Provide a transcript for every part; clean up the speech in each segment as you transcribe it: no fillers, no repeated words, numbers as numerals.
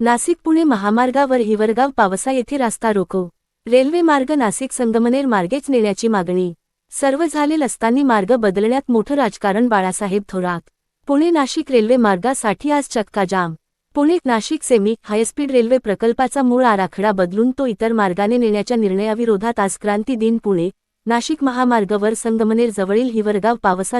नाशिक पुणे महामार्गावर हिवरगाव पावसा येथे रास्ता रोको। रेल्वे मार्ग नाशिक संगमनेर मार्गेच नेण्याची मागणी। सर्व झाले असताना मार्ग बदलण्यात मोठं राजकारण। बाळासाहेब थोरात। पुणे नाशिक रेल्वे मार्गासाठी आज चक्काजाम। Pune Nashik semi high speed railway प्रकल्पाचा मूळ आराखडा बदलून तो इतर मार्गाने नेण्याच्या निर्णयाविरोधात आज क्रांती दिन पुणे नाशिक महामार्गावर संगमनेर जवळील हिवरगाव पावसा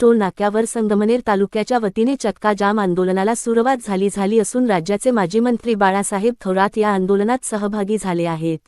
टोल नाक्यावर संगमनेर तालुक्याच्या वतीने चक्काजाम आंदोलनाला सुरुवात झाली असून राज्याचे माजी मंत्री बाळासाहेब थोरात या आंदोलनात सहभागी झाले आहेत।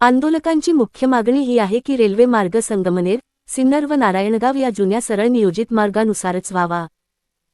आंदोलकांची मुख्य मागणी ही आहे की रेल्वे मार्ग संगमनेर, सिन्नर व नारायणगाव या जुन्या सरळ नियोजित मार्गानुसारच व्हावा।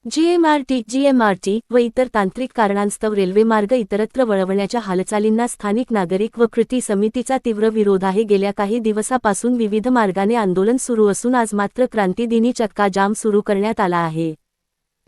जीएमआरटी व इतर तांत्रिक कारणांस्तव रेल्वे मार्ग इतरत्र वळवण्याच्या हालचालींना स्थानिक नागरिक व कृती समितीचा तीव्र विरोध आहे। गेल्या काही दिवसापासून विविध मार्गाने आंदोलन सुरू असून आज मात्र क्रांतीदिनी चक्काजाम सुरू करण्यात आला आहे।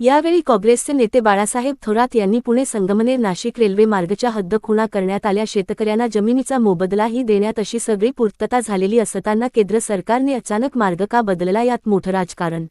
यावेळी काँग्रेसचे नेते बाळासाहेब थोरात यांनी पुणे संगमनेर नाशिक रेल्वे मार्गच्या हद्द खुणा करण्यात आल्या, शेतकऱ्यांना जमिनीचा मोबदलाही देण्यात अशी सगळी पूर्तता झालेली असताना केंद्र सरकारने अचानक मार्ग का बदलला यात मोठं राजकारण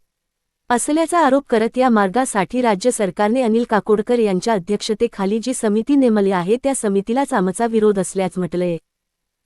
असल्याचा आरोप करत या मार्गासाठी राज्य सरकारने अनिल काकोडकर यांच्या अध्यक्षतेखाली जी समिती नेमली आहे त्या समितीलाच आमचा विरोध असल्याचं म्हटलंय।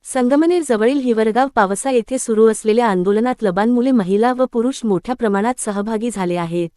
संगमनेर जवळील हिवरगाव पावसा येथे सुरू असलेल्या आंदोलनात लहान मुले, महिला व पुरुष मोठ्या प्रमाणात सहभागी झाले आहेत।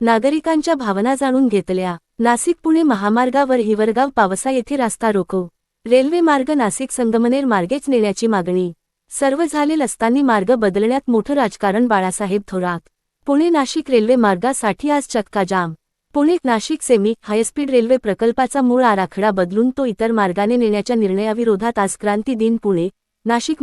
नागरिकांच्या भावना जाणून घेतल्या। नाशिक पुणे महामार्गावर हिवरगाव पावसा येथे रास्ता रोको। रेल्वे मार्ग नाशिक संगमनेर मार्गेच नेण्याची मागणी। सर्व झाले असताना मार्ग बदलण्यात मोठं राजकारण। बाळासाहेब थोरात। पुणे नाशिक रेल्वे मार्गासाठी आज चक्काजाम। Pune Nashik semi high speed railway प्रकल्पाचा मूळ आराखडा बदलून तो इतर मार्गाने नेण्याच्या निर्णयाविरोधात आज क्रांती दिन पुणे नाशिक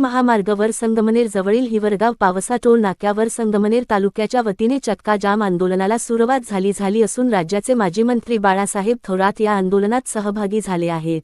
महामार्गावर संगमनेर जवळील हिवरगाव पावसा टोल नाक्यावर संगमनेर तालुक्याच्या वतीने चक्काजाम आंदोलनाला सुरुवात झाली असून राज्याचे माजी मंत्री बाळासाहेब थोरात या आंदोलनात सहभागी झाले आहेत।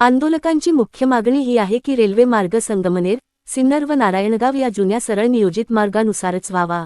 आंदोलकांची मुख्य मागणी ही आहे की रेल्वे मार्ग संगमनेर, सिन्नर व नारायणगाव या जुन्या सरळ नियोजित मार्गानुसारच व्हावा।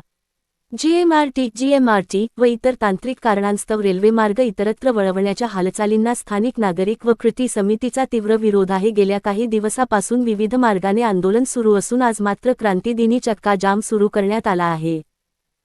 जीएमआरटी व इतर तांत्रिक कारणांस्तव रेल्वे मार्ग इतरत्र वळवण्याच्या हालचालींना स्थानिक नागरिक व कृती समितीचा तीव्र विरोध आहे। गेल्या काही दिवसापासून विविध मार्गाने आंदोलन सुरू असून आज मात्र क्रांतीदिनी चक्काजाम सुरू करण्यात आला आहे।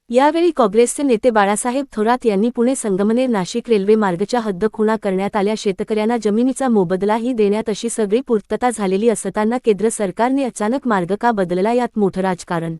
यावेळी काँग्रेसचे नेते बाळासाहेब थोरात यांनी पुणे संगमनेर नाशिक रेल्वे मार्गच्या हद्द खुणा करण्यात आल्या, शेतकऱ्यांना जमिनीचा मोबदलाही देण्यात अशी सगळी पूर्तता झालेली असताना केंद्र सरकारने अचानक मार्ग का बदलला यात मोठं राजकारण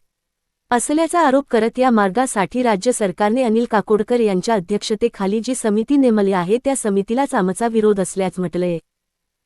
असल्याचा आरोप करत या मार्गासाठी राज्य सरकारने अनिल काकोडकर यांच्या अध्यक्षतेखाली जी समिती नेमली आहे त्या समितीलाच आमचा विरोध असल्याचं म्हटलंय।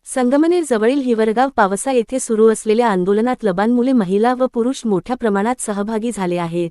संगमनेर जवळील हिवरगाव पावसा येथे सुरू असलेल्या आंदोलनात लहान मुले, महिला व पुरुष मोठ्या प्रमाणात सहभागी झाले आहेत।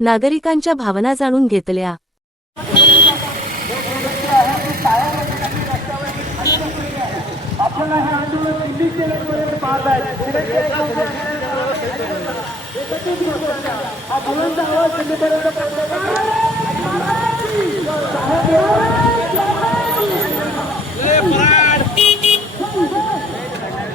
नागरिकांच्या भावना जाणून घेतल्या।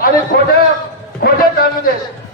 आणि खोटे कारणाने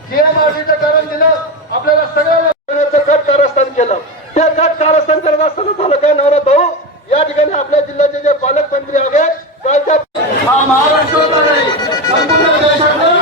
जीएमआरटीचं कारण दिलं, आपल्याला सगळ्यांना कट कारस्थान केलं। ते कट कारस्थान करत असताना झालं काय, नवरा भाऊ या ठिकाणी आपल्या जिल्ह्याचे जे पालकमंत्री आहेत कालच्या महाराष्ट्राचा नाही संपूर्ण देशातलं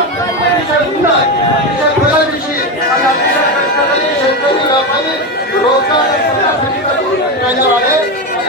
शेतकरी व्यापारी रोजगार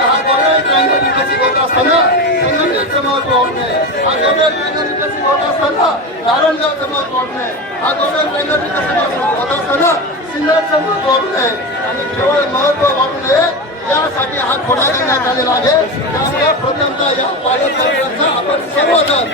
हा गव्हर्नमेंट ट्रायंगल विकसित होत असताना संघटनेचं महत्व होत नाही। हा गव्हर्नमेंट ट्रायंगल विकसित होत असताना नारायणगावचं महत्व होत नाही। हा गव्हर्नमेंट ट्रायंगल विकसित होत असताना सिन्नरचं महत्व होत नाही। आणि केवळ महत्व वाढू नये यासाठी हा खोडा करण्यात आलेला आहे. त्यामुळे प्रथमतः या पालकमंत्र्यांचा आपण सर्वजण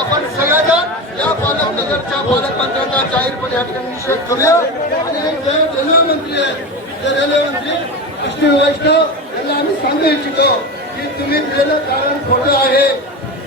आपण सगळ्यांना या पालकनगरच्या पालकमंत्र्यांचा जाहीरपणे या ठिकाणी निषेध करूया. आणि जे रेल्वे मंत्री आहेत, जे रेल्वे मंत्री विष्णू वैष्णव यांना आम्ही सांगू इच्छितो की तुम्ही दिलेलं कारण खोटं आहे.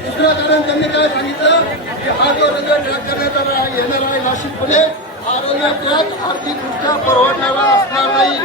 दुसरं कारण त्यांनी काय सांगितलं की हा जो रेल्वे ट्रॅक करण्यात येणार आहे नाशिक पुणे, हा रेल्वे ट्रॅक आर्थिकदृष्ट्या परवडणारा असणार नाही.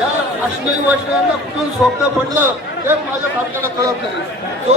या अश्विनी वैष्णवांना कुठून स्वप्न पडलं हे माझ्या भारताला कळत नाही. तो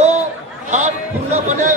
हा पूर्णपणे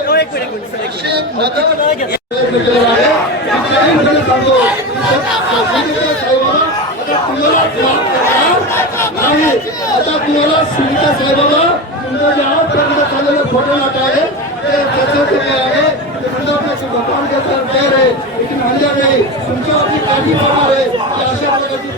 आता तुम्हाला सुनीता साहेबांना तुमचं जे आजपर्यंत चाललेलं फोटो नाटक आहे ते त्याचं तुम्ही आहे ते सुद्धा भगवान के साथ तयार आहे, लेकिन हल्ला नाही तुमच्यावरती काळजी पडणार आहे की अशा प्रकारची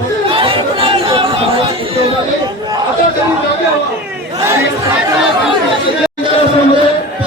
आता त्यांनी जागे व्हा.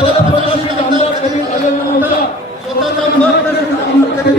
पदप्रकाशित आमदार कधी झालेला नव्हता, स्वतःचा आमदार कधी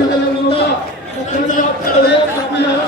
झालेला नव्हता,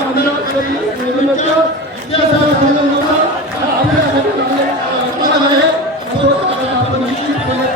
आमदार कधी इतिहासाला झालेला नव्हता. हा आपल्यासाठी चांगला आहे. आपण निश्चितपणे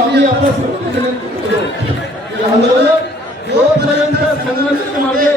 आम्ही आता आंदोलन जोपर्यंत संघर्षाच्या मार्गे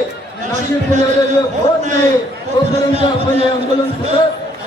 नाशिक पुण्याला होत नाही तोपर्यंत आपण हे आंदोलन सुद्धा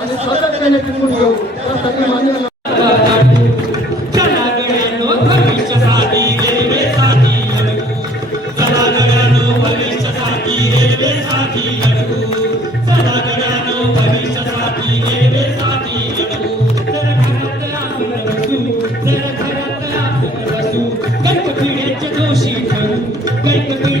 आणि सातत्याने टिकून घेऊ. त्यासाठी मान्य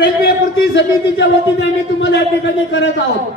रेल्वे कृती समितीच्या वतीने आम्ही तुम्हाला या ठिकाणी करत आहोत.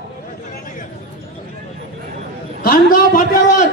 खानगाव फाट्यावर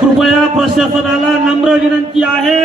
कृपया प्रशासनाला नम्र विनंती आहे,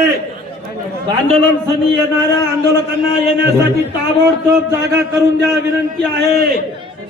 आंदोलन स्थळी येणाऱ्या आंदोलकांना येण्यासाठी ताबडतोब जागा करून द्या विनंती आहे.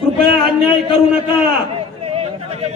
कृपया अन्याय करू नका.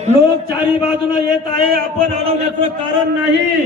लोक चारी बाजूने येत आहे, आपण अडवण्याचं कारण नाही.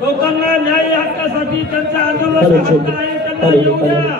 लोकांना न्याय हक्कासाठी त्यांच्या आंदोलन हक्क आहे त्यांना येऊ द्या.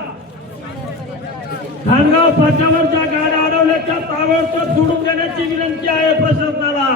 खानगाव फाट्यावर ज्या गाड्या अडवल्याच्या ताबडतोब सोडून देण्याची विनंती आहे प्रशासनाला.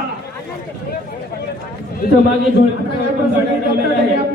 इथं मागे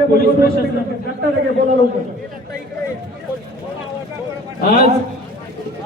पोलीस प्रशासन आज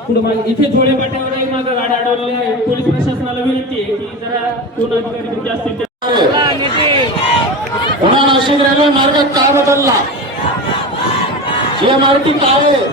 पुढे मागे इथे झोळे पाट्यावरही मागे गाड्या अडवलेल्या आहेत. पोलीस प्रशासनाला विनंती आहे की जरा दोन अधिकारी जास्तीत पुन्हा नाशिक रेल्वे मार्ग का बदलला, GMRT काय आहे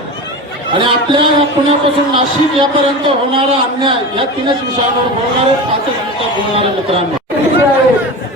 आणि आपल्या पुण्यापासून नाशिक यापर्यंत होणारा अन्याय या तीनच विषयावर बोलणारे 5 मिनिटात बोलणारे मित्रांनो.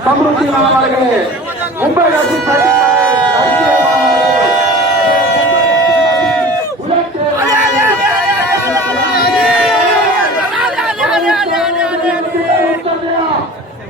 समृद्धी महामार्ग आहे, मुंबई नाशिकसाठी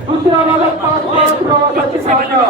दुसऱ्या भागात 5 प्रवासाची साधनं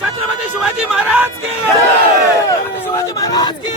छत्रपती शिवाजी महाराज की शिवाजी महाराज की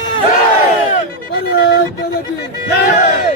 जय.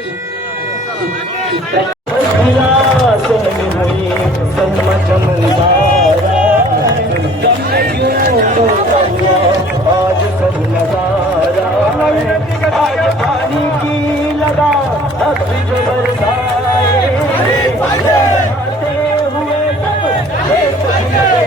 अभी जो बरसाए आते हुए सब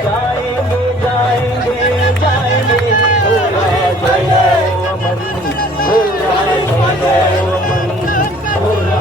जाएंगे जाएंगे जाएंगे भोला जय अमन भोला जय अमन भोला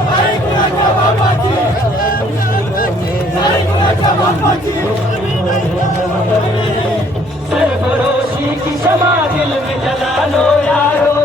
सरफरोशी की शमा दिल में जला लो यारो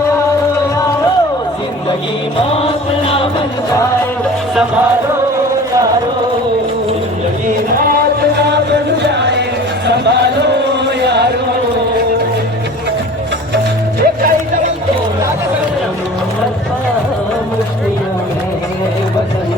जिंदगी मौत ना बन जाए संभालो यारो जिंदगी मौत ना बन जाए संभालो यारो मुश्किलों में वतन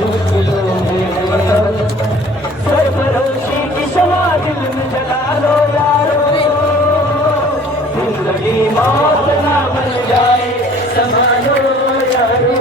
मुश्किलों में वतन सरफरोशी की शमा दिल में जला लो यारो जिंदगी मौत ना बन जाए संभालो यारो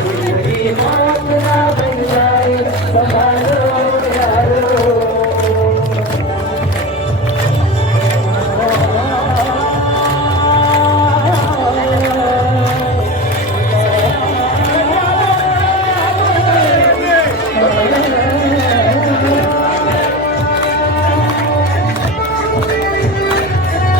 जिंदगी मौत ना बन जाए संभालो यारो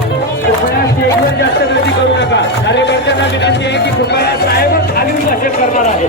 स्टेजवर जास्त गर्दी करू नका. कार्यकर्त्यांना विनंती आहे की कृपया साहेबच खाली भाषण करणार आहे.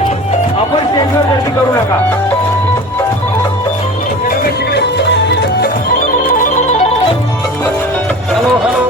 आपण स्टेजवर गर्दी करू नका. हॅलो हॅलो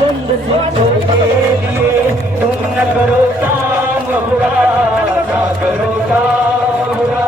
चंद सिद्धों के लिए तुम न करो काम बुरा ना करो काम बुरा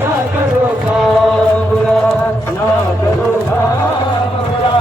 ना करो काम बुरा ना करो काम बुरा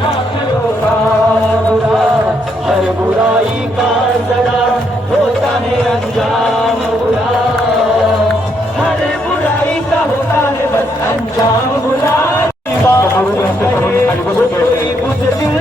ना करो काम बुरा हर बुराई का जरा होता है अंजाम बुरा हर बुराई का होता है बस अंजाम बुरा कोई बुज़दिल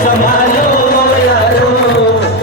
संभालो यारो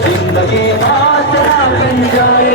जिंदगी बात ना बन जाए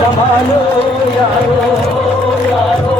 संभालो यारो यारो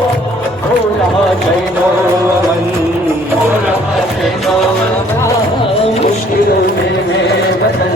भोला जय अमन भोला जय अमन मुश्किलों में वतन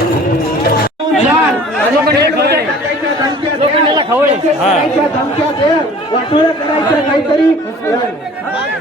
धमक्या दे वाटोळ्या करायच्या काहीतरी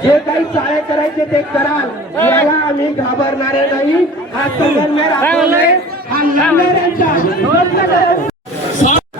जे काही चाळे करायचे ते कराल याला आम्ही घाबरणारे नाही हा संगमनेर आपले हा नांदेड्यांचा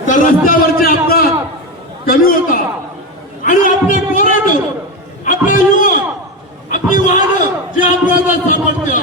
तर रस्त्यावरचे अपघात कमी होता आणि आपले पोरांनो आपले युवक आपली वाहनं जे अपघातात सापडत्या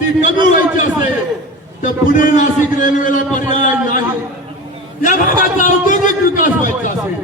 ती कमी व्हायची असेल तर पुणे नाशिक रेल्वेला पर्याय नाही. या भागाचा औद्योगिक विकास व्हायचा असेल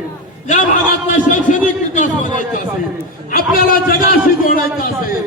या भागातला शैक्षणिक विकास व्हायचा असेल आपल्याला जगाशी जोडायचं असेल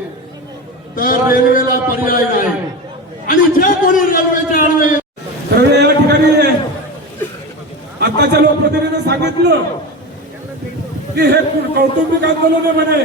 तर रेल्वेला पर्याय नाही. आणि जे कोणी रेल्वेच्या आडवे तर या ठिकाणी आताच्या लोकप्रतिनिधीने सांगितलं की हे कौटुंबिक आंदोलन आहे म्हणे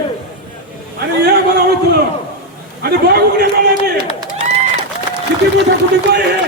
आणि हे मला होतं आणि बघ उघड्या डोळ्याने किती मोठं कुटुंब आहे हे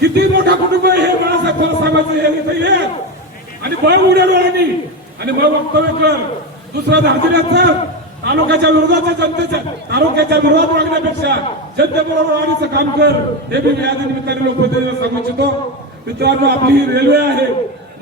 किती मोठा कुटुंब आहे हे बाळासाहेब सांगायचं हे इथं ये आणि बघ उघड्या डोळ्यांनी आणि मग वक्तव्य कर. दुसरा दार्जिल्याचा तालुक्याच्या विरोधात तालुक्याच्या विरोधात वागण्यापेक्षा जनतेबरोबर वाढीचं काम कर हे मी या निमित्ताने लोकप्रतिनिधींना सांगू इच्छितो. मित्रांनो आपली ही रेल्वे आहे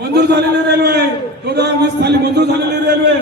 मंजूर झालेली रेल्वे आहे 2020 साली मंजूर झालेली रेल्वे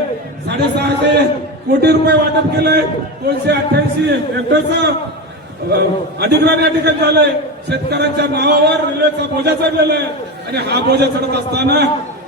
650 कोटी रुपये वाटप केलंय 288 हेक्टरचं अधिग्रहण या ठिकाणी झालंय. शेतकऱ्यांच्या नावावर रेल्वेचा बोजा चढलेला आहे आणि हा बोजा चढत असताना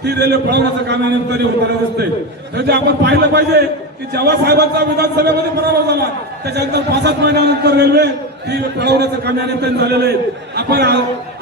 ती रेल्वे पळवण्याचं काम या निमित्ताने होताना दिसतंय. म्हणजे आपण पाहिलं पाहिजे की जेव्हा साहेबांचा विधानसभेमध्ये पराभव झाला त्याच्यानंतर 5-7 महिन्यानंतर रेल्वे ही पळवण्याचं काम या निमित्ताने झालेलं आहे.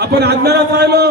आपण अंधारात राहिलो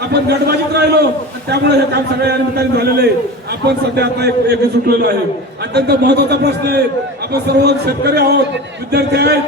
आपण गटबाजीत राहिलो आणि त्यामुळे हे काम सगळ्या या निमित्ताने झालेलं आहे. आपण सध्या आता एक सुटलेलो आहे. अत्यंत महत्वाचा प्रश्न आहे. आपण सर्व शेतकरी आहोत विद्यार्थी आहेत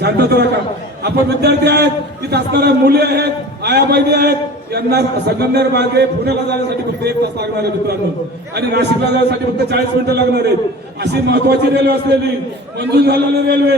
शांतता राखा. आपण विद्यार्थी आहेत तिथे असणाऱ्या मुली आहेत आया बहिणी आहेत यांना संगमनेर मार्गे पुण्याला जाण्यासाठी फक्त 1 तास लागणार आहे मित्रांनो आणि नाशिकला जाण्यासाठी फक्त 40 मिनिटं लागणार आहेत. अशी महत्वाची रेल्वे असलेली मंजूर झालेली रेल्वे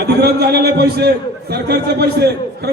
अधिग्रहण झालेले पैसे सरकारचे पैसे खरं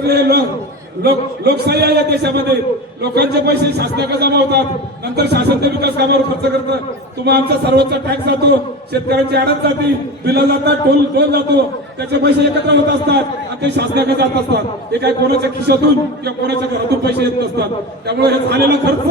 लोकशाही आहे या देशामध्ये. लोकांचे पैसे शासनाकडे जमा होतात, नंतर शासन ते विकास कामावर खर्च करतं. तुम्हा आमचा सर्वोच्च टॅक्स जातो, शेतकऱ्यांची आडत जाते, बिलं जातात, टोल जातो, त्याचे पैसे एकत्र होत असतात आणि ते शासनाकडे जात असतात. ते काय कोणाच्या खिशातून किंवा कोणाच्या घरातून पैसे येत नसतात. त्यामुळे हे झालेला खर्च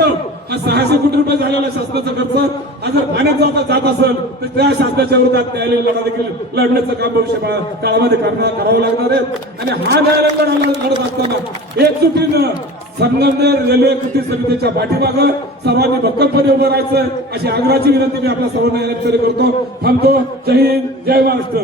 हा 600 कोटी रुपये झालेला शासनाचा खर्च हा जर पाण्यात जात असेल तर त्या शासनाच्या विरोधात न्यायालयीन लढा देखील लढण्याचं काम भविष्य काळामध्ये करावं लागणार आहे. आणि हा न्यायालयीन लढा लढत असताना एकजुटीनं संगमनेर रेल्वे कृती समितीच्या पाठीमागं सर्वांनी भक्कमपणे उभं राहायचं अशी आग्रहाची विनंती मी आपल्या सर्वांना करतो. थांबतो. जय हिंद, जय महाराष्ट्र.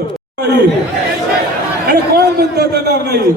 अरे कोण म्हणतो देणार नाही.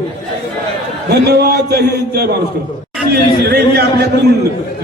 धन्यवाद. जय हिंद, जय महाराष्ट्र. रेल्वे आपल्यातून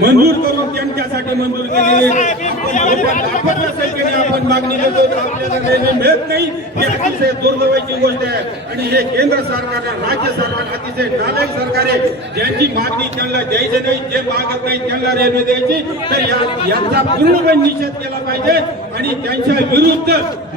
मंजूर करून त्यांच्यासाठी मंजूर केलेली आपण नसेल केली, आपण मागणी देतो तर आपल्याला रेल्वे मिळत नाही, ही अतिशय दुर्दैवाची गोष्ट आहे. आणि हे केंद्र सरकार, राज्य सरकार अतिशय नालायक सरकार आहे. ज्यांची मागणी त्यांना द्यायची नाही, जे मागत नाही त्यांना रेल्वे द्यायची. तर यांचा पूर्णपणे निषेध केला पाहिजे आणि त्यांच्या विरुद्ध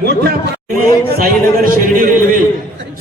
मोठ्या साईनगर शिर्डी रेल्वे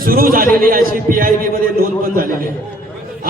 सुरू झालेली अशी PIB मध्ये नोंद पण झालेली आहे.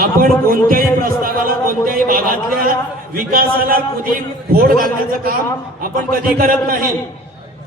आपण कोणत्याही प्रस्तावाला, कोणत्याही भागातल्या विकासाला कधी फोड घालण्याचं काम आपण कधी करत नाही.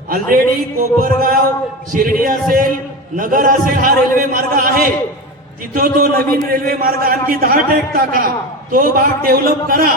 ऑलरेडी कोपरगाव, शिर्डी असेल, नगर असेल, हा रेल्वे मार्ग आहे. तिथं तो नवीन रेल्वे मार्ग आणखी 10 ट्रॅक टाका, तो भाग डेव्हलप करा.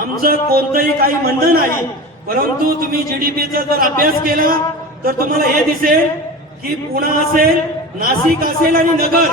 आमचं कोणतंही काही म्हणणं नाही. परंतु तुम्ही GDPचा जर अभ्यास केला तर तुम्हाला हे दिसेल की पुणे असेल, नाशिक असेल आणि नगर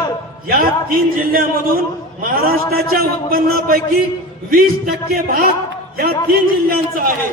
या 3 जिल्ह्यांमधून महाराष्ट्राच्या उत्पन्नापैकी 20% भाग या 3 जिल्ह्यांचा आहे.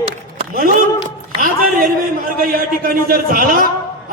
म्हणून हा जर रेल्वे मार्ग या ठिकाणी जर झाला,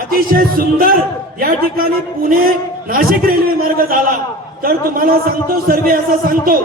अतिशय सुंदर या ठिकाणी पुणे नाशिक रेल्वे मार्ग झाला, तर तुम्हाला सांगतो, सर्वे असा सांगतो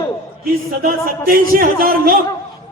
की 87,000 लोक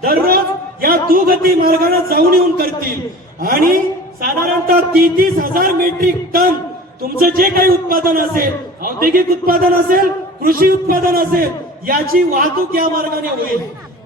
दररोज या दुगती मार्गाने जाऊन येऊन करतील. आणि साधारणतः 33,000 मेट्रिक टन तुमचं जे काही उत्पादन असेल, औद्योगिक उत्पादन असेल, कृषी उत्पादन असेल, याची वाहतूक या मार्गाने होईल.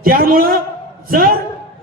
त्यामुळं जर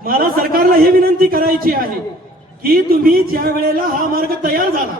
मला सरकारला ही विनंती करायची आहे की तुम्ही ज्या वेळेला हा मार्ग तयार झाला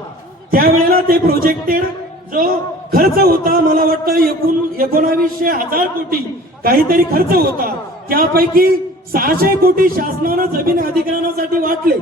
त्यावेळेला ते प्रोजेक्टेड जो खर्च होता, मला वाटतं 19,000 कोटी काहीतरी खर्च होता, त्यापैकी 600 कोटी शासनानं जमीन अधिग्रहणासाठी वाटले.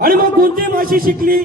आणि मग कोणती माशी शिकली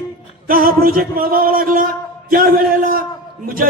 का हा प्रोजेक्ट मागावा लागला? त्या वेळेला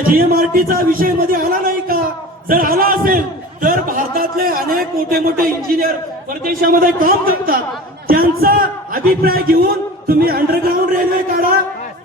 GMRTचा विषय मध्ये आला नाही का? जर आला असेल तर भारतातले अनेक मोठे मोठे इंजिनियर परदेशामध्ये काम करतात, त्यांचा अभिप्राय घेऊन तुम्ही अंडरग्राऊंड रेल्वे काढा,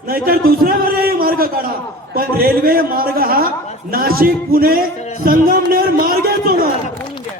नाहीतर दुसरा पर्यायी मार्ग काढा. पण रेल्वे मार्ग हा नाशिक, पुणे, संगमनेर मार्गेच होणार.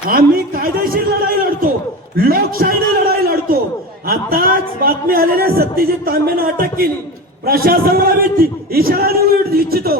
आम्ही कायदेशीर लढाई लढतो, लोकशाहीने लढाई लढतो. आताच बातमी आलेल्या सत्यजित तांबेने अटक केली. प्रशासनाला मी इशारा देऊ इच्छितो,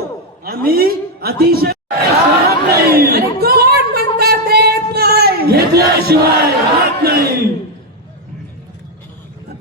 आम्ही अतिशय कोण म्हणतात देत नाही, घेतल्याशिवाय राहत नाही.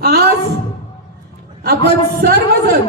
आज आपण सर्वजण,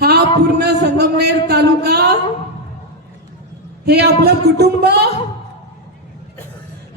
हा पूर्ण संगमनेर तालुका, हे आपलं कुटुंब,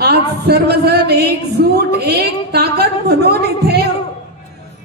आज सर्वजण एकजूट, एक ताकद म्हणून इथे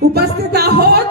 उपस्थित आहोत.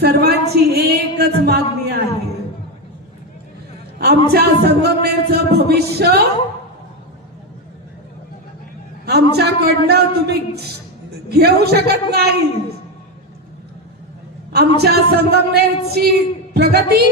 सर्वांची एकच मागणी आहे, आमच्या संगमनेरचं भविष्य आमच्याकडनं तुम्ही घेऊ शकत नाही. आमच्या संगमनेरची प्रगती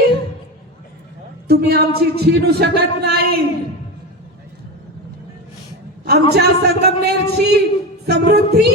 तुम्ही आमची छीनू शकत नाही. आमच्या संगमनेरची समृद्धी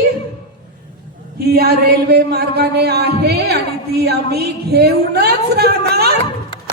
ही या रेल्वे मार्गाने आहे आणि ती आम्ही घेऊनच राहणार.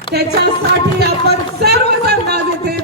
त्याच्यासाठी आपण सर्वजण आज इथे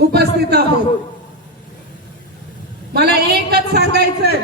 उपस्थित आहोत. मला एकच सांगायचंय,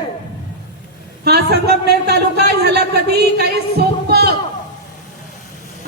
हा संगमनेर तालुका ह्याला कधी काही सोपं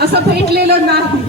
असं भेटलेलं नाही.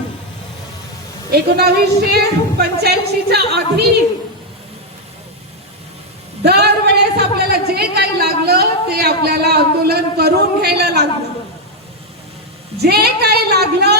1985च्या आधी दरवेळेस आपल्याला जे काही लागलं ते आपल्याला आंदोलन करून घ्यायला लागलं. जे काही लागलं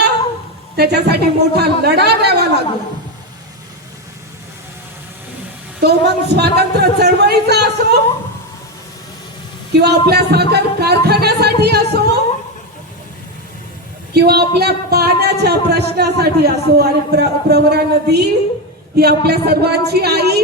त्याच्यासाठी मोठा लढा द्यावा लागला. तो मग स्वातंत्र्य चळवळीचा असो किंवा आपल्या साखर कारखान्यासाठी असो किंवा आपल्या पाण्याच्या प्रश्नासाठी असो, आणि प्रवरा नदी ही आपल्या सर्वांची आई,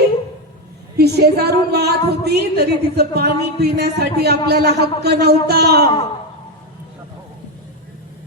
ही शेजारून वाहत होती तरी तिचं पाणी पिण्यासाठी आपल्याला हक्क नव्हता.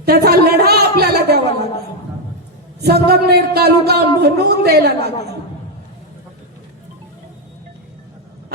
त्याचा लढा आपल्याला द्यावा लागला, संगमनेर तालुका म्हणून द्यायला लागला.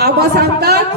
आबा सांगतात,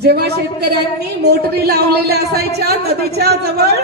जेव्हा शेतकऱ्यांनी मोटरी लावलेल्या असायच्या नदीच्या जवळ,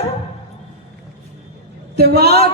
तेव्हा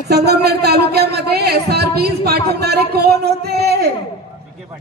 संगमनेर तालुक्यामध्ये SRPs पाठवणारे कोण होते?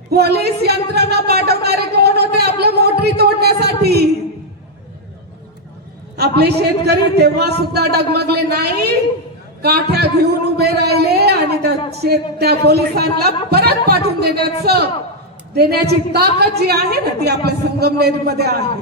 पोलीस यंत्रणा पाठवणारे कोण होते आपल्या मोटरी तोडण्यासाठी? आपले शेतकरी तेव्हा सुद्धा डगमगले नाही, काठ्या घेऊन उभे राहिले आणि त्या पोलिसांना परत पाठवून देण्याची ताकद जी आहे ना, ती आपल्या संगमनेरमध्ये आहे.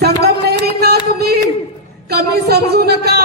संगमनेरींना तुम्ही कमी समजू नका.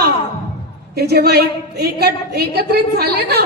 हे जेव्हा एकत्रित झाले ना,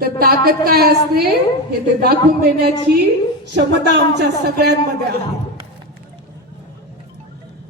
तर ताकद काय असते हे ते दाखवून देण्याची क्षमता आमच्या सगळ्यांमध्ये आहे.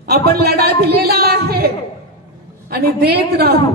आपण लढा दिलेला आहे आणि देत राहू.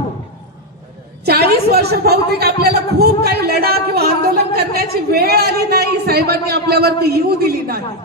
40 वर्ष बहुतेक आपल्याला खूप काही लढा किंवा आंदोलन करण्याची वेळ आली नाही, साहेबांनी आपल्यावरती येऊ दिली नाही.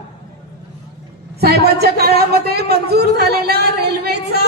साहेबांच्या काळामध्ये मंजूर झालेला रेल्वेचा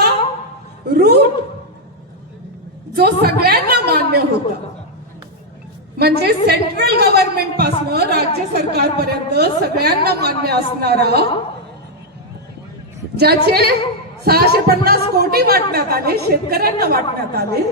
रूट जो सगळ्यांना मान्य होता, म्हणजे सेंट्रल गव्हर्नमेंट पासून राज्य सरकारपर्यंत सगळ्यांना मान्य असणारा, ज्याचे 650 कोटी वाटण्यात आले, शेतकऱ्यांना वाटण्यात आले,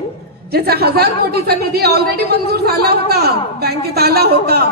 ज्याचा 1000 कोटीचा निधी ऑलरेडी मंजूर झाला होता, बँकेत आला होता.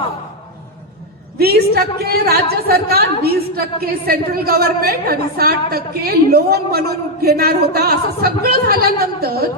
20% राज्य सरकार, 20% सेंट्रल गव्हर्नमेंट आणि 60% लोन म्हणून घेणार होता. असं सगळं झाल्यानंतर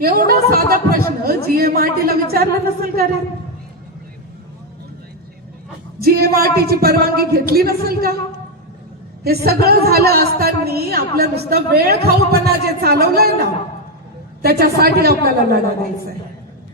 एवढा साधा प्रश्न GMRTला विचारला नसेल का रे? GMRTची परवानगी घेतली नसेल का? हे सगळं झालं असताना आपलं नुसतं वेळ खाऊपणा जे चालवलंय ना, त्याच्यासाठी आपल्याला लढा द्यायचा आहे.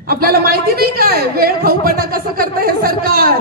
आपल्याला माहिती नाही काय वेळ खाऊपणा कसं करतं हे सरकार.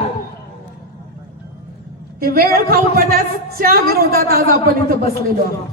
हे वेळ खाऊपणाच्या विरोधात आज आपण इथं बसलेलो आहोत.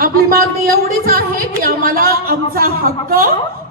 आपली मागणी एवढीच आहे की आम्हाला आमचा हक्क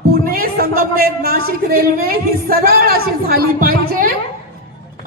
पुणे संगमनेर नाशिक रेल्वे ही सरळ अशी झाली पाहिजे.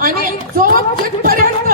आणि जो जिथपर्यंत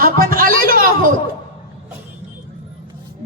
आपण आलेलो आहोत,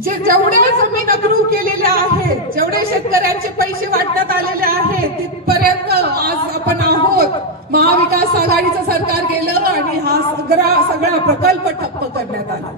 जेवढ्या जमीन अप्रूव्ह केलेल्या आहेत, जेवढे शेतकऱ्यांचे पैसे वाटण्यात आलेले आहेत, तिथपर्यंत आज आपण आहोत. महाविकास आघाडीचं सरकार गेलं आणि हा सगळा प्रकल्प ठप्प करण्यात आला.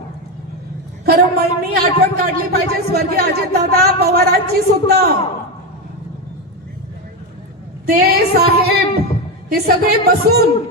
खरं मी आठवण काढली पाहिजे स्वर्गीय अजितदादा पवारांची सुद्धा. ते साहेब हे सगळे बसून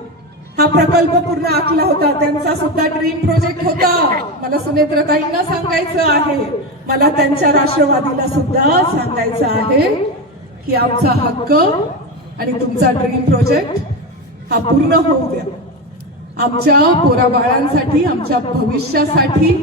हा प्रकल्प पूर्ण आखला होता. त्यांचा सुद्धा ड्रीम प्रोजेक्ट होता. मला सुनेत्रताईंना सांगायचं आहे, मला त्यांच्या राष्ट्रवादीला सुद्धा सांगायचं आहे की आमचा हक्क आणि तुमचा ड्रीम प्रोजेक्ट हा पूर्ण होऊ द्या. आमच्या पोराबाळांसाठी, आमच्या भविष्यासाठी,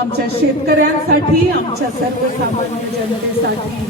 आमच्या शेतकऱ्यांसाठी, आमच्या सर्वसामान्य जनतेसाठी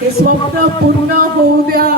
हे स्वप्न पूर्ण होऊ द्या.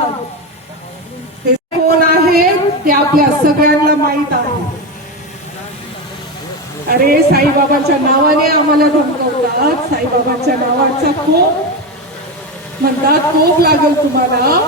हे कोण आहेत ते आपल्या सगळ्यांना माहित आहे. अरे साईबाबांच्या नावाने आम्हाला धमकवतात, साईबाबांच्या नावाचा कोप म्हणतात, कोप लागेल तुम्हाला.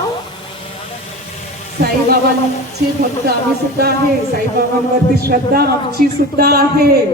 साईबाबांची भक्त आम्ही सुद्धा आहे, साईबाबांवरती श्रद्धा आमची सुद्धा आहे.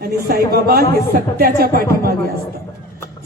आणि साईबाबा हे सत्याच्या पाठीमागे असतात.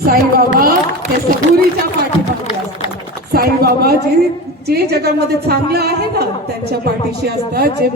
साईबाबा हे सबुरीच्या पाठीमागे असतात. साईबाबा जे जगामध्ये चांगलं आहे ना त्यांच्या पाठीशी असतात. जे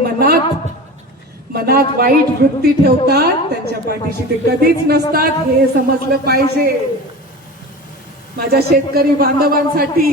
मनात वाईट वृत्ती ठेवतात त्यांच्या पाठीशी ते कधीच नसतात. हे समजलं पाहिजे. माझ्या शेतकरी बांधवांसाठी,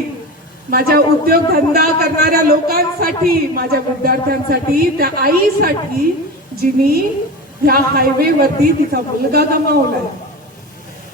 माझ्या उद्योगधंदा करणाऱ्या लोकांसाठी, माझ्या विद्यार्थ्यांसाठी, त्या आईसाठी जिनी ह्या हायवेवरती तिचा मुलगा गमावलाय.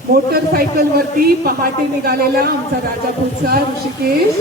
मोटरसायकलवरती पहाटे निघालेला आमचा राजापूरचा ऋषिकेश,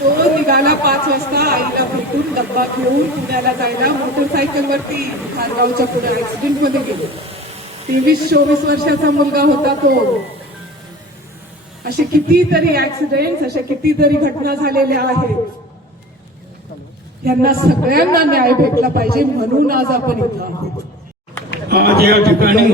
तो निघाला 5 वाजता आईला भेटून डब्बा घेऊन पुण्याला जायला. मोटरसायकलवरती खारगावच्या पुढे ऍक्सिडेंट मध्ये गेले. 23-24 वर्षाचा मुलगा होता तो. असे कितीतरी ऍक्सिडेंट, अशा कितीतरी घटना झालेल्या आहेत. यांना सगळ्यांना न्याय भेटला पाहिजे म्हणून आज आपण इथं आहोत. आज या ठिकाणी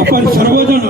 आपण सर्वजण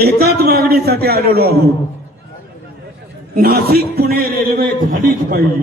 एकाच मागणीसाठी आलेलो आहोत. नाशिक पुणे रेल्वे झालीच पाहिजे.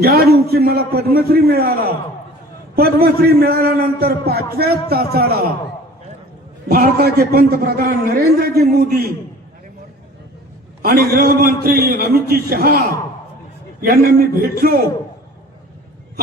ज्या दिवशी मला पद्मश्री मिळाला, पद्मश्री मिळाल्यानंतर 5व्याच तासाला भारताचे पंतप्रधान नरेंद्रजी मोदी आणि गृहमंत्री अमितजी शहा यांना मी भेटलो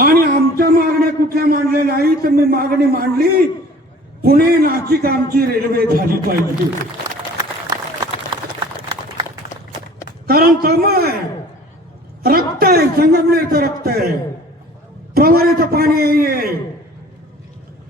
आणि आमच्या मागण्या कुठल्या मांडल्या नाही, तर मी मागणी मांडली, पुणे नाशिक आमची रेल्वे झाली पाहिजे. कारण तळमळ आहे, रक्त आहे, संगमनेरचं रक्त आहे, प्रवारीचं पाणी आहे.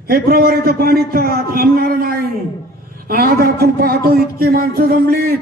हे प्रवारीचं पाणी थांबणार नाही. आज आपण पाहतो इतकी माणसं जमली,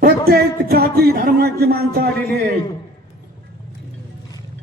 प्रत्येक जाती धर्माची माणसं आलेली आहेत.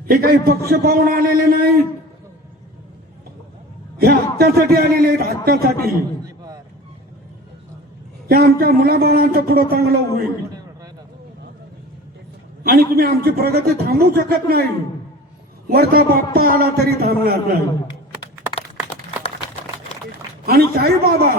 हे काही पक्ष पाहून आलेले नाहीत, हे हक्कासाठी आलेले आहेत, हक्कासाठी. ते आमच्या मुलाबाळांचं पुढं चांगलं होईल आणि तुम्ही आमची प्रगती थांबवू शकत नाही. वरचा बाप्पा आला तरी थांबणार नाही. आणि साईबाबा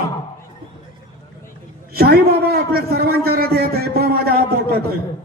आपल्या सर्वांच्या हृदयात आहे. पण माझ्या हा बोटात आहे,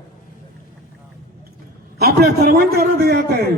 आपल्या सर्वांच्या हृदयात आहे.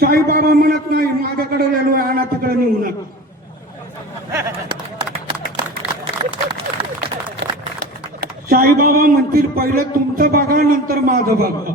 साईबाबा म्हणत नाही माझ्याकडे रेल्वे आणा, तिकडे नेऊ नका. साईबाबा म्हणतील पहिलं तुमचं बघा, नंतर माझं बघा.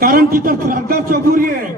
कारण तिथं श्रद्धा सबुरी आहे.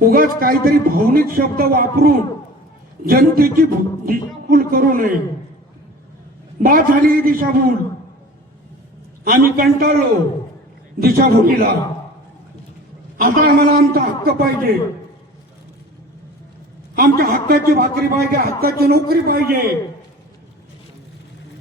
उगाच काहीतरी भावनिक शब्द वापरून जनतेची दिशाभूल करू नये. बाद झाली ही दिशाभूल. आम्ही कंटाळलो दिशाभूलीला. आता आम्हाला आमचा हक्क पाहिजे, आमच्या हक्काची भाकरी पाहिजे, हक्काची नोकरी पाहिजे,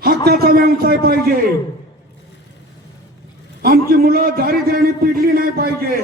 हक्काचा व्यवसाय पाहिजे. आमची मुलं दारिद्र्याने पिडली नाही पाहिजे.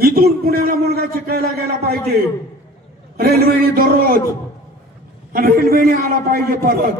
इथून पुण्याला मुलगा शिकायला गेला पाहिजे रेल्वेने दररोज, आणि रेल्वेने आला पाहिजे परत.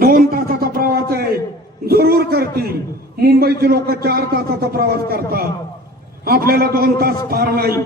2 तासाचा प्रवास आहे, जरूर करतील. मुंबईचे लोक 4 तासाचा प्रवास करतात, आपल्याला 2 तास फार नाही.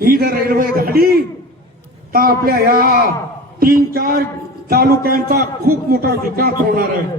ही जर रेल्वे झाली तर आपल्या या 3-4 तालुक्यांचा खूप मोठा विकास होणार आहे.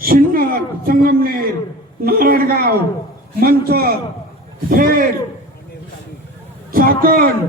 सिन्नर, संगमनेर, नारायणगाव, मंचर, खेड, चाकण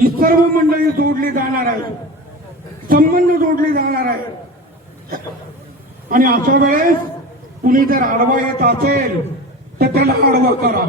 ही सर्व मंडळी जोडली जाणार आहे, संबंध जोडले जाणार आहे. आणि अशा वेळेस कुणी जर आडवा येत असेल तर त्याला आडवं करा.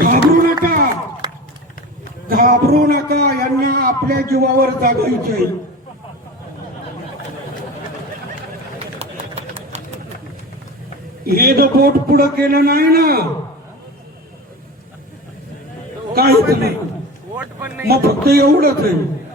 घाबरू नका, घाबरू नका. यांना आपल्या जीवावर जगायचंय. हे जर बोट पुढं केलं नाही ना, काहीच नाही. मग फक्त एवढंच आहे.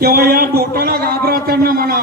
तेव्हा या बोटाला घाबरा, त्यांना म्हणा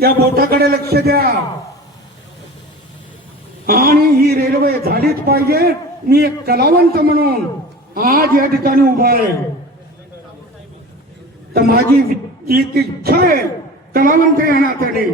या बोटाकडे लक्ष द्या. आणि ही रेल्वे झालीच पाहिजे. मी एक कलावंत म्हणून आज या ठिकाणी उभा आहे. तर माझी एक इच्छा आहे, कलावंत या नात्याने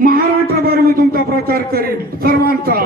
महाराष्ट्रभर मी तुमचा प्रचार करेन सर्वांचा,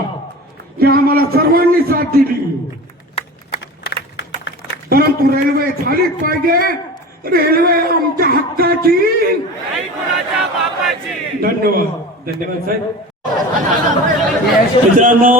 की आम्हाला सर्वांनी साथ दिली. परंतु रेल्वे झालीच पाहिजे. रेल्वे आमच्या हक्काची. धन्यवाद. धन्यवाद साहेब. मित्रांनो,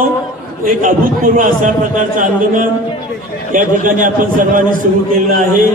एक अभूतपूर्व अशा प्रकारचं आंदोलन या ठिकाणी आपण सर्वांनी सुरू केलेलं आहे.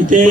इथे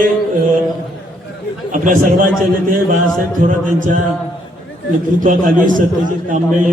आपल्या सर्वांचे नेते बाळासाहेब थोरात यांच्या नेतृत्वाखाली, सत्यजित तांबे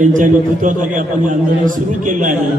यांच्या नेतृत्वाखाली आपण हे आंदोलन सुरू केलं आहे.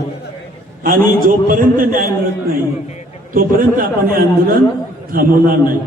आणि जोपर्यंत न्याय मिळत नाही तोपर्यंत आपण हे आंदोलन थांबवणार नाही.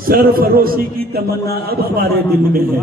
सर फरोशी की तमन्ना अब हमारे दिल में है,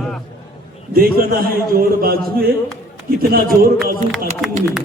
देखना है जोर बाजू कितना जोर बाजू कातिल में.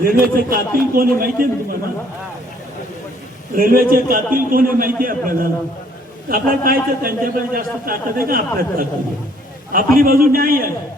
रेल्वेचे कातिल कोण आहे माहिती आहे तुम्हाला? रेल्वेचे कातिल कोण आहे माहिती आहे आपल्याला? आपल्याला काय तर त्यांच्याकडे जास्त ताकद आहे का आपल्यात ताकद आहे? आपली बाजू न्याय आहे,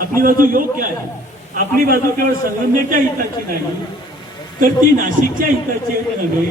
आपली बाजू योग्य आहे. आपली बाजू केवळ संगमनेरच्या हिताची नाही, तर ती नाशिकच्या हिताची नव्हे,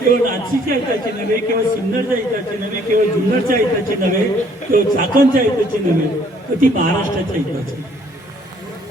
केवळ नाशिकच्या हिताची नव्हे, केवळ सिन्नरच्या हिताची नव्हे, केवळ जुन्नरच्या हिताची नव्हे, केवळ चाकणच्या हिताची नव्हे, तर ती महाराष्ट्राच्या हिताची.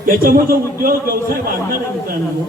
त्याच्यामुळे जो उद्योग व्यवसाय वाढणार आहे मित्रांनो,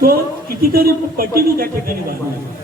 तो कितीतरी पटीने त्या ठिकाणी वाढणार आहे.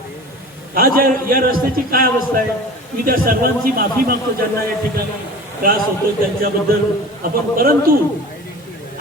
आज या रस्त्याची काय अवस्था आहे, मी त्या सर्वांची माफी मागतो ज्यांना या ठिकाणी त्रास होतो त्यांच्याबद्दल आपण. परंतु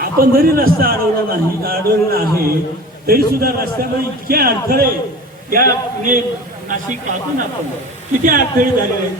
आपण जरी रस्ता अडवलेला आहे तरी सुद्धा रस्त्यामध्ये इतके अडथळे या पुणे नाशिक पाहून आपण किती अडथळे झाले आहेत,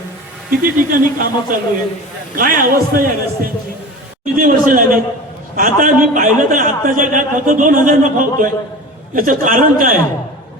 किती ठिकाणी कामं चालू आहेत, काय अवस्था या रस्त्यांची, किती वर्ष झाली. आता मी पाहिलं तर आत्ताच्या काळात फक्त 2000 नफा होतोय. याचं कारण काय आहे?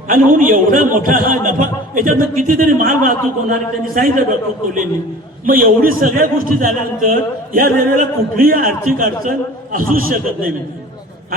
आणि म्हणून एवढा मोठा हा नफा, याच्यातनं कितीतरी माल वाहतूक होणार त्यांनी सांगितलं डॉक्टर कोल्हेंनी. मग एवढी सगळ्या गोष्टी झाल्यानंतर या रेल्वेला कुठलीही आर्थिक अडचण असूच शकत नाही.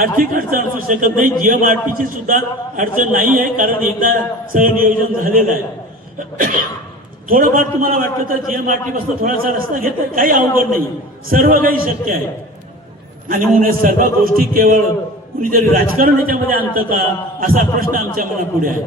आर्थिक अडचण असू शकत नाही. जीएमआरटीची सुद्धा अडचण नाही आहे, कारण एकदा सगळं नियोजन झालेलं आहे. थोडंफार तुम्हाला वाटलं तर जीएमआरटी पासून थोडासा रस्ता घेत काही अवघड नाही, सर्व काही शक्य आहे. आणि म्हणून या सर्व गोष्टी केवळ कुणीतरी राजकारण याच्यामध्ये आणतं का असा प्रश्न आमच्या मनापुढे आहे.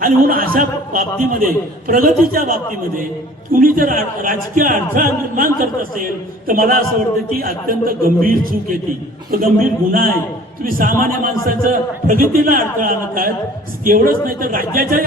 आणि म्हणून अशा बाबतीमध्ये, प्रगतीच्या बाबतीमध्ये कुणी जर राजकीय अडथळा निर्माण करत असेल तर मला असं वाटतं की अत्यंत गंभीर चूक येते, तो गंभीर गुन्हा आहे. तुम्ही सामान्य माणसाचं प्रगतीला अडथळा आणत आहात. एवढंच नाही तर राज्याच्या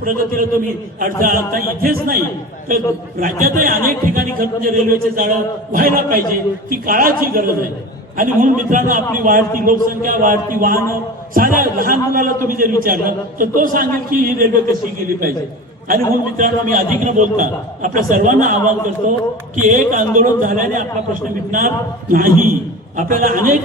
प्रगतीला तुम्ही अडथळा आणता. इथेच नाही तर राज्यातही अनेक ठिकाणी खरं म्हणजे रेल्वेचे जाळं व्हायला पाहिजे, ती काळाची गरज आहे. आणि म्हणून मित्रांनो, आपली वाढती लोकसंख्या, वाढती वाहनं, साध्या लहान मुलाला तुम्ही जर विचारलं तर तो सांगेल की ही रेल्वे कशी गेली पाहिजे. आणि म्हणून मित्रांनो, मी अधिक न बोलता आपल्या सर्वांना आवाहन करतो की एक आंदोलन झाल्याने आपला प्रश्न मिटणार नाही. आपल्याला अनेक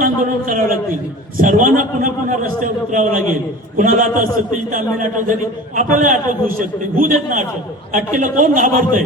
आंदोलन करावं लागतील. सर्वांना पुन्हा पुन्हा रस्त्यावर उतरावं लागेल. कुणाला आता सत्यजित आंबेला अटक झाली, आपल्याला अटक होऊ शकते, होऊ देत ना अटक. अटकेला कोण घाबरतंय?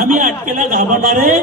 आम्ही अटकेला घाबरणारे.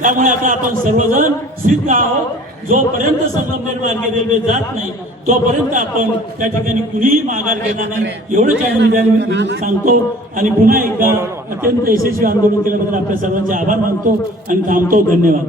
त्यामुळे आता आपण सर्वजण सिद्ध आहोत. जोपर्यंत संगमनेर मार्गे रेल्वे जात नाही तोपर्यंत आपण त्या ठिकाणी कुणीही माघार घेणार नाही, एवढंच मी सांगतो. आणि पुन्हा एकदा अत्यंत यशस्वी आंदोलन केल्याबद्दल आपल्या सर्वांचे आभार मानतो आणि थांबतो. धन्यवाद.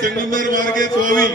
संगमनेर मार्गेच व्हावी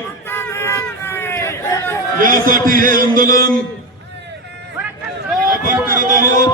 यासाठी हे आंदोलन आपण करत आहोत.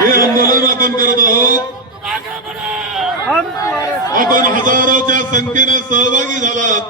हे आंदोलन आपण करत आहोत. आपण हजारोच्या संख्येनं सहभागी झालात.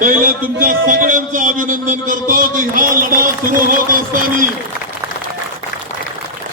पहिलं तुमच्या सगळ्यांचं अभिनंदन करतो की हा लढा सुरू होत असताना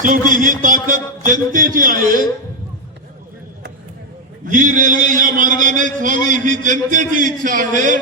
शेवटी ही ताकद जनतेची आहे. ही रेल्वे या मार्गानेच व्हावी ही जनतेची इच्छा आहे.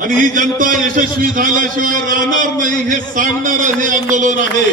आणि ही जनता यशस्वी झाल्याशिवाय राहणार नाही हे सांगणारं हे आंदोलन आहे.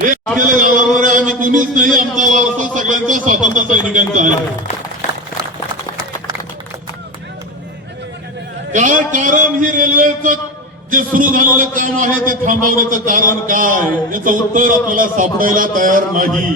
हे गेल्या गावामध्ये आम्ही कुणीच नाही, आमचा वारसा सगळ्यांचा स्वातंत्र्य सैनिकांचा आहे. काय कारण ही रेल्वेचं जे सुरू झालेलं काम आहे ते थांबवण्याचं कारण काय, याचं उत्तर आपल्याला सापडायला तयार नाही.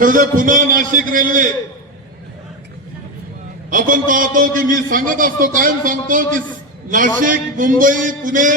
तर पुणे नाशिक रेल्वे आपण पाहतो की मी सांगत असतो, कायम सांगतो की नाशिक, मुंबई, पुणे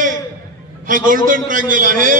हा गोल्डन ट्रायंगल आहे.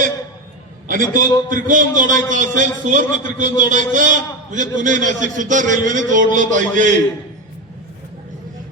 आणि तो त्रिकोण जोडायचा असेल, सुवर्ण त्रिकोण जोडायचा म्हणजे पुणे नाशिक सुद्धा रेल्वेने जोडलं पाहिजे.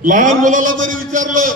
लहान मुलाला जरी विचारलं,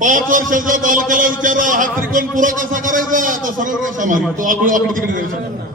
5 वर्षाच्या बालकाला विचारा हा त्रिकोण पुरा कसा करायचा, तो सरळ रेषा मारी, तो आपली तिकडे रेषा मारणार.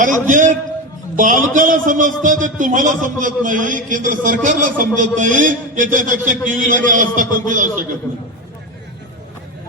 अरे जे बालकाला समजतं ते तुम्हाला समजत नाही, केंद्र सरकारला समजत नाही. याच्यापेक्षा केविलवाणी अवस्था कोणती जाऊ शकत नाही.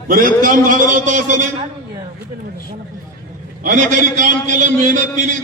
बरेच काम झालं नव्हतं असं नाही, अनेकांनी काम केलं, मेहनत केली,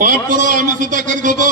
पाठपुरावा आम्ही सुद्धा करीत होतो.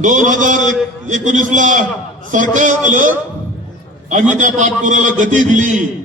2019ला सरकार आलं, आम्ही त्या पाठपुराव्याला गती दिली.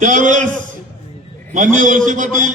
त्यावेळेस माननीय वळसे पाटील,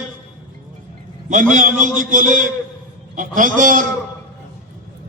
माननीय अमोलजी कोल्हे खासदार,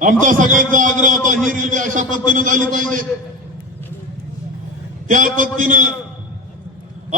आमचा सगळ्यांचा आग्रह होता ही रेल्वे अशा पद्धतीने झाली पाहिजे. त्या पद्धतीनं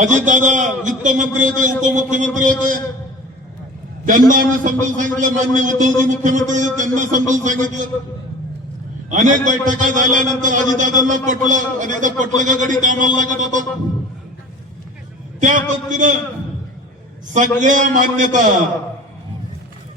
अजितदादा वित्तमंत्री होते, उपमुख्यमंत्री होते, त्यांना आम्ही समजून सांगितलं, मान्य उद्धवजी मुख्यमंत्री त्यांना समजून सांगितलं. अनेक बैठका झाल्यानंतर अजितदादांना पटलं आणि एकदा पटलं का गडी कामाला लागत होतं. त्या पद्धतीनं सगळ्या मान्यता,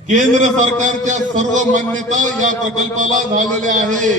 केंद्र सरकारच्या सर्व मान्यता या प्रकल्पाला झालेल्या आहे.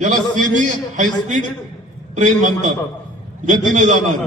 याला सेमी हायस्पीड ट्रेन म्हणतात, गतीने जाणार.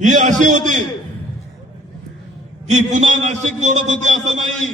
ही अशी होती की पुन्हा नाशिक जोडत होती असं नाही.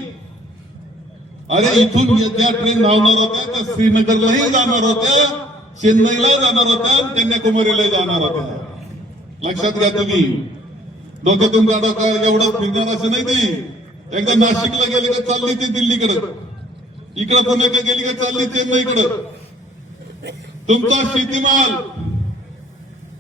अरे इथून ज्या ट्रेन धावणार होत्या त्या श्रीनगरलाही जाणार होत्या, चेन्नईला जाणार होत्या, कन्याकुमारीला जाणार होत्या. लक्षात घ्या तुम्ही, डोक्यातून काढा का एवढं फिरणार असं नाही. ती एकदा नाशिकला गेली का चालली ती दिल्लीकडं, इकडं पुण्याकडे गेली का चालली चेन्नईकडं. तुमचा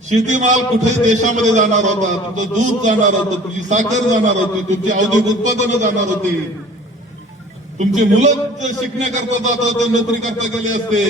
शेतीमाल कुठेही देशामध्ये जाणार होता, तुमचं दूध जाणार होतं, तुमची साखर जाणार होती, तुमची औद्योगिक उत्पादनं जाणार होती, तुमची मुलं शिकण्याकरता जात होते, नोकरी करता गेले असते,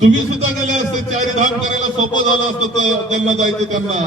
तुम्ही सुद्धा गेले असते. चारीधाम करायला सोपं झालं असतं तर त्यांना जायचं, त्यांना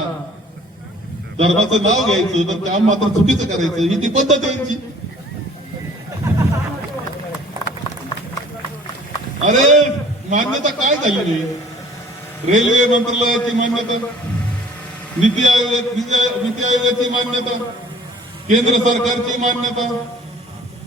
धर्माचं नाव घ्यायचं तर काम मात्र चुकीचं करायचं. ही ती पद्धत आहे यांची. अरे मान्यता काय झालेली? रेल्वे मंत्रालयाची मान्यता, नीती आयोगाची मान्यता, केंद्र सरकारची मान्यता,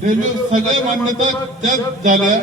रेल्वे सगळ्या मान्यता त्या झाल्या.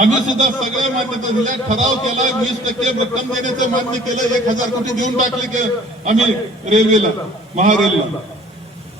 आम्ही सुद्धा सगळ्या मान्यता दिल्या, ठराव केला, 20% रक्कम देण्याचं मान्य केलं, 1000 कोटी देऊन टाकले आम्ही रेल्वेला, महारेलला.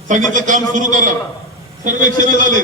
सांगितलं काम सुरू करा. सर्वेक्षण झाले,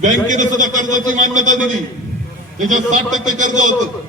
बँकेने सुद्धा कर्जाची मान्यता दिली, त्याच्यात 60% कर्ज होतं.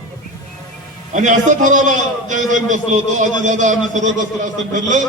आणि असं ठरवलं, ज्यावेळेस आम्ही बसलो होतो अजितदादा आम्ही सर्व बसलो, असं ठरलं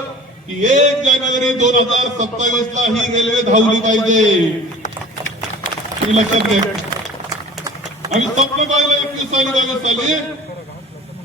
की 1 जानेवारी 2027 ला ही रेल्वे धावली पाहिजे. तुम्ही लक्षात घ्या. आम्ही स्वप्न पाहिलं 21 साली 22 साली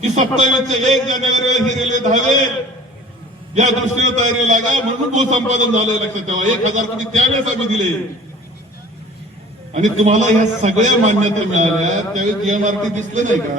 की 27च्या 1 जानेवारीला ही रेल्वे धावेल, या दृष्टीने तयारी लागा. म्हणून भूसंपादन झालं. लक्षात ठेवा, 1000 कोटी त्यावेळेस आम्ही दिले. आणि तुम्हाला ह्या सगळ्या मान्यता मिळाल्या. त्यावेळी जीएमआरटी दिसले नाही का?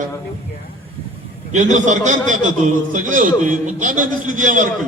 केंद्र सरकार त्यात होतं, सगळे होते, मग का नाही दिसली जीएमआरटी?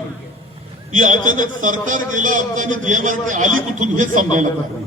ही अचानक सरकार गेलं आमचं आणि जीएमआरटी आली कुठून हेच समजायला पाहिजे.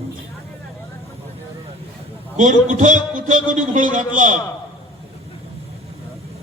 कुठं कोणी घोळ घातला,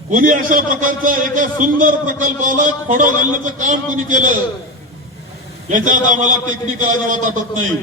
कोणी अशा प्रकारचा एका सुंदर प्रकल्पाला खोडा घालण्याचं काम कोणी केलं, याच्यात आम्हाला टेक्निकल अजिबात वाटत नाही.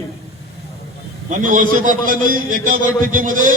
आणि वळसे पाटलांनी एका बैठकीमध्ये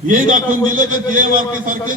हे दाखवून दिलं की जीएमआरटी सारखे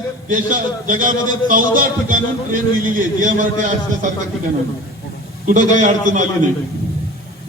जगामध्ये 14 ठिकाणून ट्रेन लिहिलेली आहे. जीएमआरटी असल्यासारख्या ठिकाणून कुठं काही अडचण आली नाही.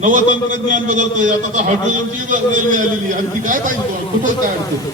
नवं तंत्रज्ञान बदलतंय, आता तर हायड्रोजनची रेल्वे आलेली, आणखी काय पाहिजे, कुठं काय अडचण?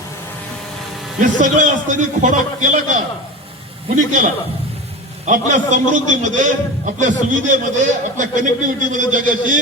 हे सगळं असताना खोडा केला का? कुणी केला? आपल्या समृद्धीमध्ये, आपल्या सुविधेमध्ये, आपल्या कनेक्टिव्हिटीमध्ये जगाशी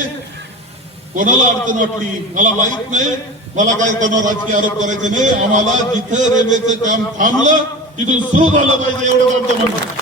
कोणाला अडचण वाटली मला माहित नाही. मला काय कोणा राजकीय आरोप करायचे नाही. आम्हाला जिथं रेल्वेचं काम थांबलं तिथून सुरू झालं पाहिजे, एवढं आमचं म्हणणं.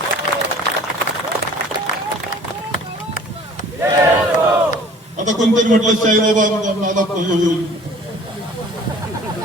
आता कोणतरी म्हटलं साईबाबा मला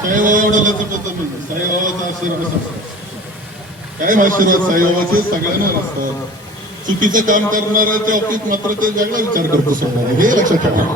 साईबाबा एवढं लचकत नाही. साईबाबाचा आशीर्वाद काय आशीर्वाद साईबाबाचे सगळ्यांवर असतात. चुकीचं काम करणाऱ्याच्या बाबतीत मात्र ते वेगळा विचार करतो सोडणार, हे लक्षात ठेवा.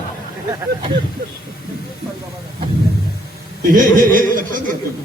हे लक्षात घ्या तुम्ही.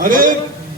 अरे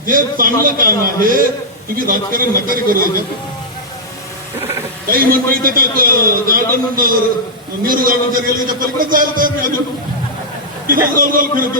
जे चांगलं काम आहे तुम्ही राजकारण नकारी करू याच्यात. काही मंडळी त्याच्या गार्डन नेहरू गार्डनच्या रेल्वेच्या पलीकडे जायला तयार नाही अजून, तिथे गोल फिरतो.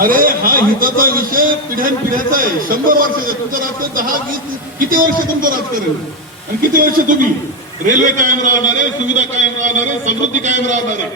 अरे हा हिताचा विषय पिढ्यानपिढ्याचा आहे, 100 वर्षाचा. तुमचं राजकारण 10-20 किती वर्ष तुमचं राजकारण, आणि किती वर्ष तुम्ही रेल्वे कायम राहणार आहे, सुविधा कायम राहणार आहे, समृद्धी कायम राहणार आहे,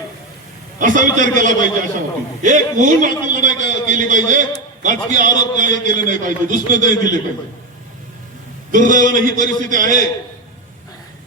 असा विचार केला पाहिजे. अशा बाबतीत एक होऊन आपण लढाई केली पाहिजे. राजकीय आरोप काही केले नाही पाहिजे, दुष्प्रदय दिले पाहिजे. दुर्दैवाने ही परिस्थिती आहे.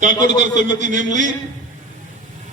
काकोडकर समिती नेमली,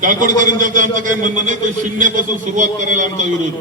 काकोडकरांच्या आमचं काही म्हणणं नाही, पण 0 पासून सुरुवात करायला आमचा विरोध.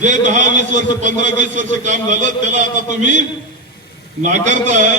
जे 10-20 वर्ष 15-20 वर्ष काम झालं त्याला आता तुम्ही नाकारताय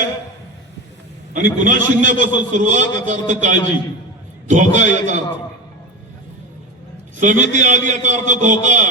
आणि पुन्हा 0 पासून सुरुवात, याचा अर्थ काळजी, धोका. याचा अर्थ समिती आली, याचा अर्थ धोका.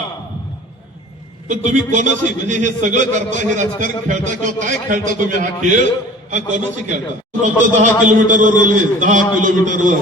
तर तुम्ही कोणाशी म्हणजे हे सगळं करता, हे राजकारण खेळता किंवा काय खेळता तुम्ही हा खेळ, हा कोणाची खेळता? फक्त 10 किलोमीटरवर रेल्वे, 10 किलोमीटरवर.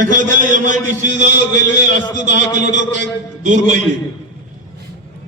एखाद्या MIDC रेल्वे असतं 10 किलोमीटर काय दूर नाहीये.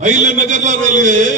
अहिल्यानगरला रेल्वे आहे,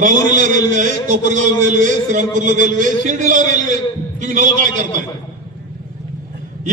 राहुरीला रेल्वे आहे, कोपरगाव रेल्वे, श्रीरामपूरला रेल्वे, शिर्डीला रेल्वे. तुम्ही नवं काय करताय?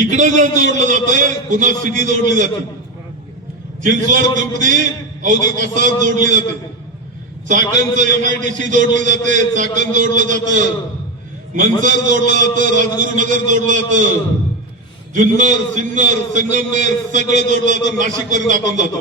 इकडे जर जोडलं जातंय, पुन्हा सिटी जोडली जाते, चिंचवड पिंपरी औद्योगिक वसाहत जोडली जाते, चाकणचं MIDC जोडली जाते, चाकण जोडलं जातं, मनसर जोडलं जातं, राजगुरुनगर जोडलं जातं, जुन्नर, सिन्नर, संगमनेर सगळं जोडलं जातं, नाशिक पर्यंत आपण जातो.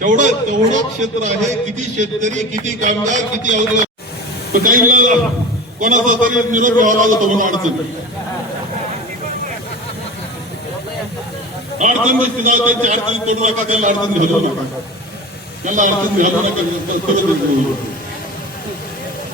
तेवढं क्षेत्र आहे. किती शेतकरी, किती कामगार, किती औद्योगिक. काहींना कोणाचा तरी निरोप घ्यावा लागतो म्हणून अडचण दिसते. जाऊ त्यांची अडचण तोडू नका, त्याला अडचण घालू नका, त्याला अडचण घालू नका.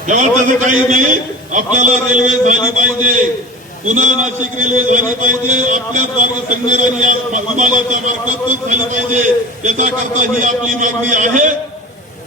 तेव्हा त्याचं काही नाही. आपल्याला रेल्वे झाली पाहिजे, पुन्हा नाशिक रेल्वे झाली पाहिजे, आपल्याच मार्ग संघराने या विभागाच्या मार्फतच झाली पाहिजे. त्याच्या करता ही आपली मागणी आहे.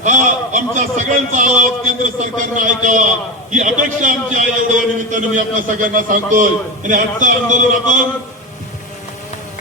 हा आमच्या सगळ्यांचा आवाज केंद्र सरकारनं ऐकावा ही अपेक्षा आमची आहे. एवढ्या निमित्तानं मी आपल्या सगळ्यांना सांगतोय. आणि आजचं आंदोलन आपण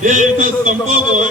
हे इथं संपवतोय.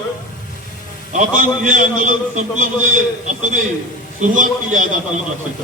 आपण हे आंदोलन संपलं म्हणजे असं नाही, सुरुवात केली आज आपण लक्षात.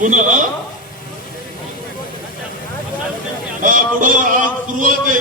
पुन्हा पुढे आज सुरुवात आहे.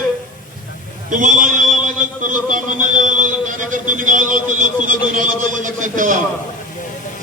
तुम्हाला यावं लागेल, सर्वसामान्य यावं लागेल, कार्यकर्त्यांनी गावगावचे लोक सुद्धा घेऊन आला पाहिजे. लक्षात ठेवा,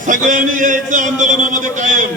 सगळ्यांनी यायचं आंदोलनामध्ये कायम.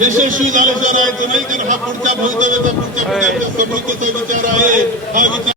यशस्वी झाल्याशिवाय राहायचं नाही, कारण हा पुढच्या भवितव्याचा, पुढच्या पिढ्यांच्या समृद्धीचा विचार आहे. हा विचार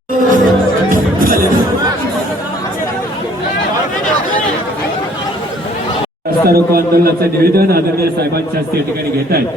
रस्ता रोको आंदोलनाचं निवेदन आदरणीय साहेबांच्या हस्ते या ठिकाणी घेत आहेत.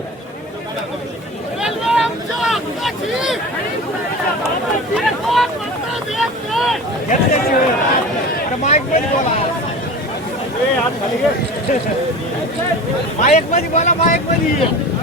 माईक मध्ये बोला, माईक मध्ये.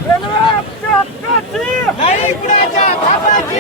रेल्वे आमच्या हक्काची नाही, कुणाच्या बापाची.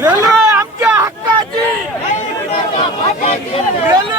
रेल्वे आमच्या हक्काची नाही, कुणाच्या बापाची. रेल्वे